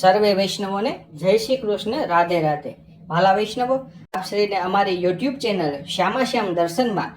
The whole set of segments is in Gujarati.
સર્વે વૈષ્ણવોને જય શ્રી કૃષ્ણ, રાધે રાધે. ભાલા વૈષ્ણવો, આપ શ્રીને અમારી યુટ્યુબ ચેનલ શ્યામાશ્યામ દર્શનમાં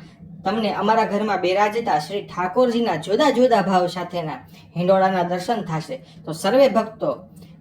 તમને અમારા ઘરમાં બિરાજતા શ્રી ઠાકોરજીના જુદા જુદા ભાવ સાથેના હિંડોળાના દર્શન થશે. તો સર્વે ભક્તો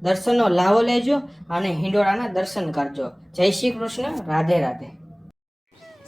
દર્શનનો લાવો લેજો અને હિંડોળાના દર્શન કરજો. જય શ્રી કૃષ્ણ, રાધે રાધે.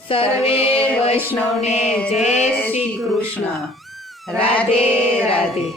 સર્વે વૈષ્ણવને જય શ્રી કૃષ્ણ, રાધે રાધે.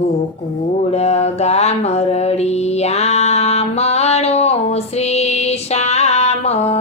ગોકુળ ગામ રળિયા મણો શ્રી શામળિયા.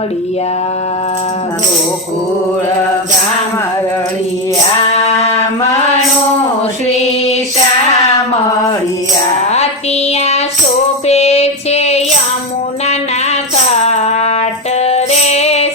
ગોકુળ ગામ રળિયા મણો શ્રી શામળિયા. ત્યાં શોભે છે યમુનાના ઘાટ રે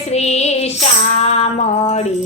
શ્રી શામળિયા.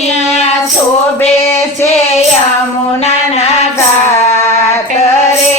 ત્યાં શોભે છે યમુનાના ઘાટ રે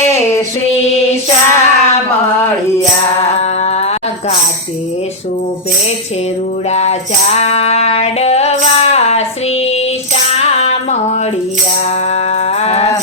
શ્રી શામળિયા. ઘાટે શોભે છે રૂડા ઝાડવા શ્રી શામળિયા.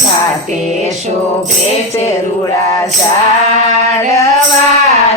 ઘાટે શોભે છે રૂડા ઝાડવા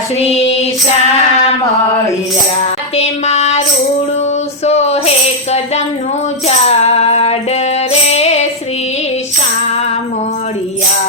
શ્રી શામળિયા. તેમાં રૂડું સોહે કદમનું ઝાડ રે શ્રી શામળિયા.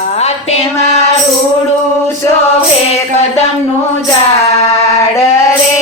તેમાં રૂડું સોહે કદમનું ઝાડ રે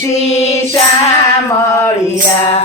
શ્રી શામળિયા.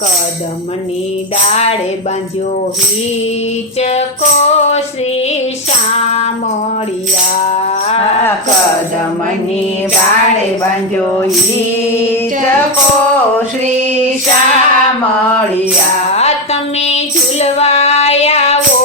કદમની ડાળે બાંધ્યો હિંચકો શ્રી શામળિયા. કદમની ડાળે બાંધ્યો હિંચકો શ્રી શામળિયા. તમે ઝૂલવાયા ઓ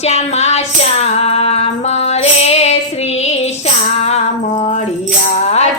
શ્યામા શ્યામ રે શ્રી શામળિયા.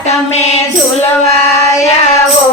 તમે ઝૂલવાયા ઓ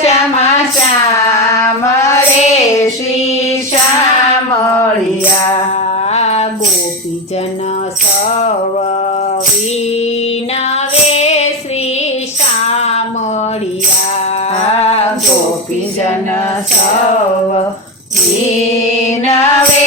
શ્યામા શ્યામ રે શ્રી શામળિયા. ગોપીજન સવ વિનવે શ્રી શામળિયા. ગોપીજન સવ વિનવે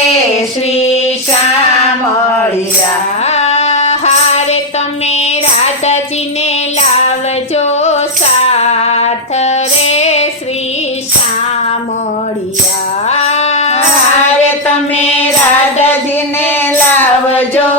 શ્રી શામળિયા. હારે તમે રાધાજીને લાવજો સાથ રે શ્રી શામળિયા. હારે તમે રાધાજીને લાવજો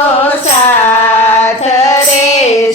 સાથ રે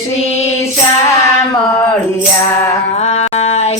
શ્રી શામળિયા.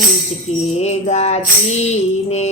હિચકે ગાજીને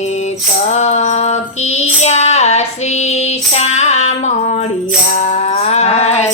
તકિયા શ્રી શામળિયા.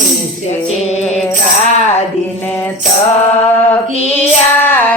હિચકે ગાદીને તકિયા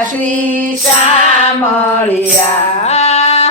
શ્રી શામળિયા.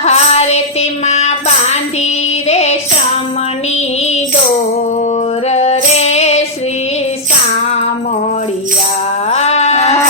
હારે તેમાં બાંધી રેશમની દોર રે શ્રી શામળિયા.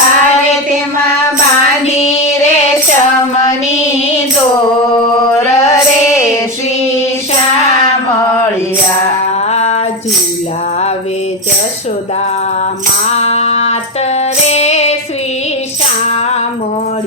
હારે તેમાં બાંધી રેશમની દોર રે શ્રી શામળિયા. ઝુલાવે જશોદા માત રે શ્રી શામળિયા.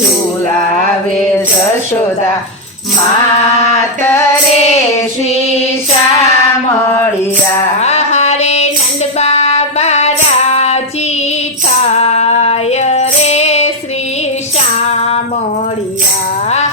ઝુલાવે જશોદા માત રે શ્રી શામળિયા. હારે નંદ બાબા રાજી થાય રે શ્રી શામળિયા.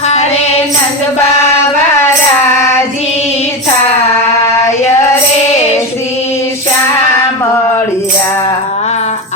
હારે નંદ બાબા રાજી થાય રે શ્રી શામળિયા.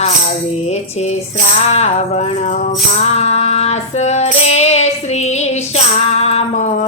આવે છે શ્રાવણ માસ રે શ્રી શામળિયા.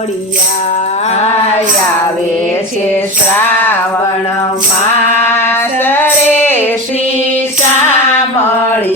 આવે છે શ્રાવણ માસ રે શ્રી શામળિયા.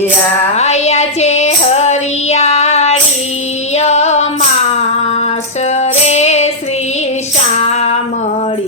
આયા છે હરિયાળી માસ રે શ્રી શામળિયા.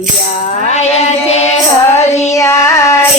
આયા છે હરિયાળી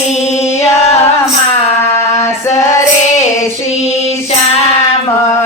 માસ રે શ્રી શામળિયા.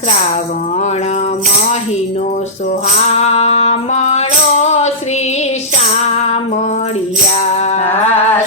શ્રાવણ મહિનો સોહામણો શ્રી શામળિયા.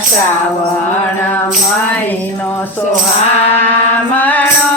શ્રાવણ મહિનો સોહામણો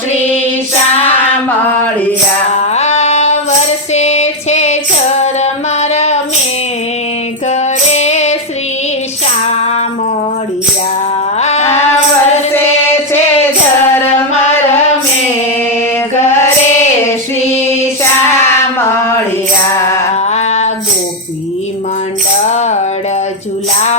શ્રી શામળિયા. વર્ષે છે ઝરમર મેઘ રે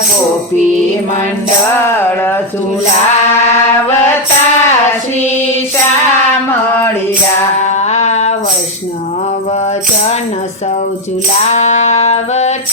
ગોપી મંડળ ઝુલાવતા શ્રી શામળિયા વૈષ્ણવ જન સૌ ઝુલાવતા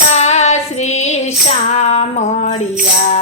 શ્રી શામળિયા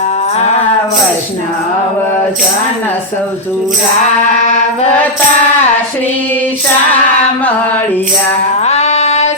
વૈષ્ણવ જન સૌ ઝુલાવતા શ્રી શામળિયા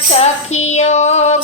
સખીઓ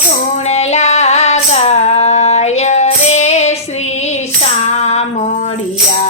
ગુણ લાગાય રે શ્રી શામળિયા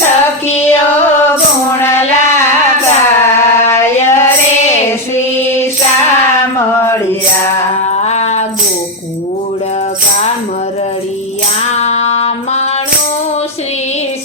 સખીઓ ગુણ લાગાય રે શ્રી શામળિયા ગોકુળ ગામ રળિયા માણું શ્રી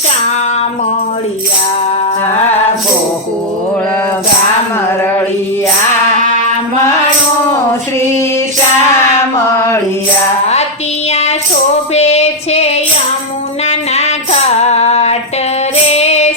શામળિયા ગોકુળ ગામ રળિયા માણું શ્રી શામળિયા ત્યાં શોભે છે યમુનાના ઘાટ રે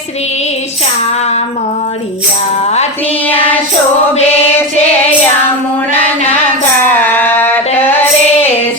શ્રી શામળિયા ત્યાં શોભે છે યમુનાના ઘાટ રે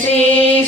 શ્રી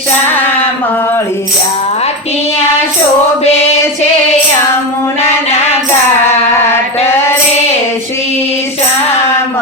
શામળિયા ત્યાં શોભે છે યમુનાના ઘાટ રે શ્રી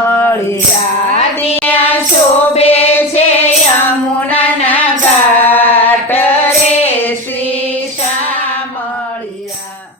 શામળિયા ત્યાં શોભે છે યમુનાના ઘાટ રે શ્રી શામળિયા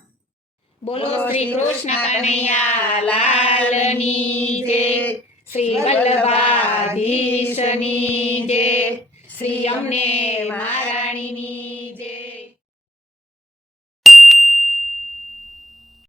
બોલો શ્રી કૃષ્ણ કનૈયા લાલની જય શ્રી વલ્લભાધીશની